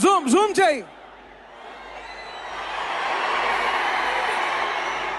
Zoom Zoom చేయి.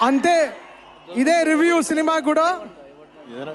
అంతే, ఇదే రివ్యూ సినిమా కూడా.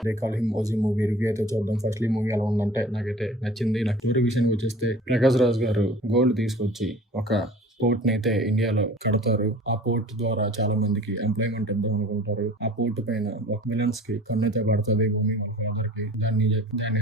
They call him OG movie review అయితే చూద్దాం. ఫస్ట్ ఈ మూవీ ఎలా ఉందంటే నాకైతే నచ్చింది. నాకు స్టోరీ విషయానికి వచ్చేస్తే ప్రకాష్ రాజ్ గారు గోల్డ్ తీసుకొచ్చి ఒక పోర్ట్ ని అయితే ఇండియాలో కడతారు. ఆ పోర్ట్ ద్వారా చాలా మందికి ఎంప్లాయ్మెంట్ ఇద్దాం అనుకుంటారు. ఆ పోర్ట్ పైన ఒక విలన్స్ కి కన్నైతే పడుతుంది. భూమి వాళ్ళ ఫాదర్ కి దాన్ని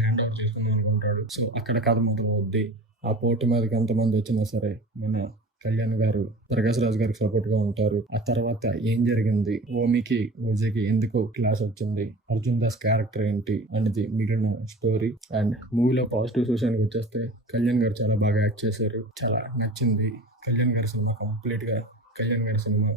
హ్యాండ్ ఓవర్ చేసుకుందాం అనుకుంటాడు. సో అక్కడ కథ మొదలవుద్ది. ఆ పోర్ట్ మీదకి ఎంతమంది వచ్చినా సరే మన కళ్యాణ్ గారు ప్రకాష్ రాజ్ గారికి సపోర్ట్ గా ఉంటారు. ఆ తర్వాత ఏం జరిగింది, ఓమికి ఓజీకి ఎందుకు క్లాస్ వచ్చింది, అర్జున్ దాస్ క్యారెక్టర్ ఏంటి అనేది మిగిలిన స్టోరీ. అండ్ మూవీలో పాజిటివ్ విషయానికి వచ్చేస్తే కళ్యాణ్ గారు చాలా బాగా యాక్ట్ చేశారు. చాలా నచ్చింది కళ్యాణ్ గారి సినిమా. కంప్లీట్ గా కళ్యాణ్ గారి సినిమా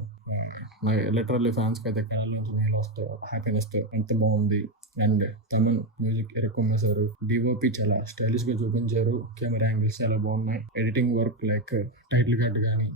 లిటరల్లీ ఫ్యాన్స్ కి అయితే కళ్ళలోంచి నీళ్ళు వస్తాయి హ్యాపీనెస్ తో. అంత బాగుంది. అండ్ తమన్ మ్యూజిక్ ఎరుకొమ్మేశారు. డిఓపి చాలా స్టైలిష్ గా చూపించారు. కెమెరా యాంగిల్స్ చాలా బాగున్నాయి. Editing work like title card కానీ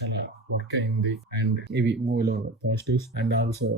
చాలా వర్క్ అయింది. అండ్ ఇవి మూవీలో పాజిటివ్స్. అండ్ ఆల్సో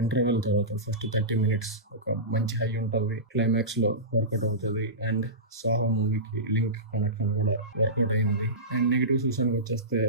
ఇంటర్వెల్ తర్వాత ఫస్ట్ 30 minutes ఒక మంచి హై ఉంటుంది. క్లైమాక్స్ లో వర్కౌట్ అవుతుంది. అండ్ సాహో మూవీకి లింక్ కనెక్షన్ కూడా వర్కౌట్ అయింది. అండ్ నెగిటివ్ విషయానికి వచ్చేస్తే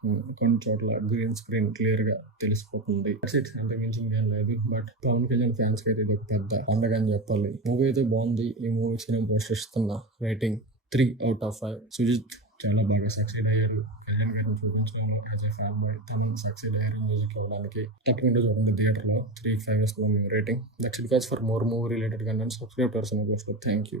కొన్ని చోట్ల గ్రీన్ స్క్రీన్ క్లియర్ గా తెలిసిపోతుంది. అంత మించింది ఏం లేదు. బట్ పవన్ కళ్యాణ్ ఫ్యాన్స్ కి అయితే ఇది ఒక పెద్ద పండగ అని చెప్పాలి. మూవీ అయితే బాగుంది. ఈ మూవీకి నేను పోస్టిస్తున్న రేటింగ్ 3/5. సుజిత్ చాలా బాగా సక్సీడ్ అయ్యారు. కళ్యాణ్ గారిని చూపించడంలో as a fan boy Thaman succeed అయ్యారు మ్యూజిక్ ఇవ్వడానికి. తప్పకుండా చూడండి థియేటర్లో. 3/5 ఇస్తున్నాం మేము rating. That's it guys. For more movie related content subscribe to our channel. Thank you.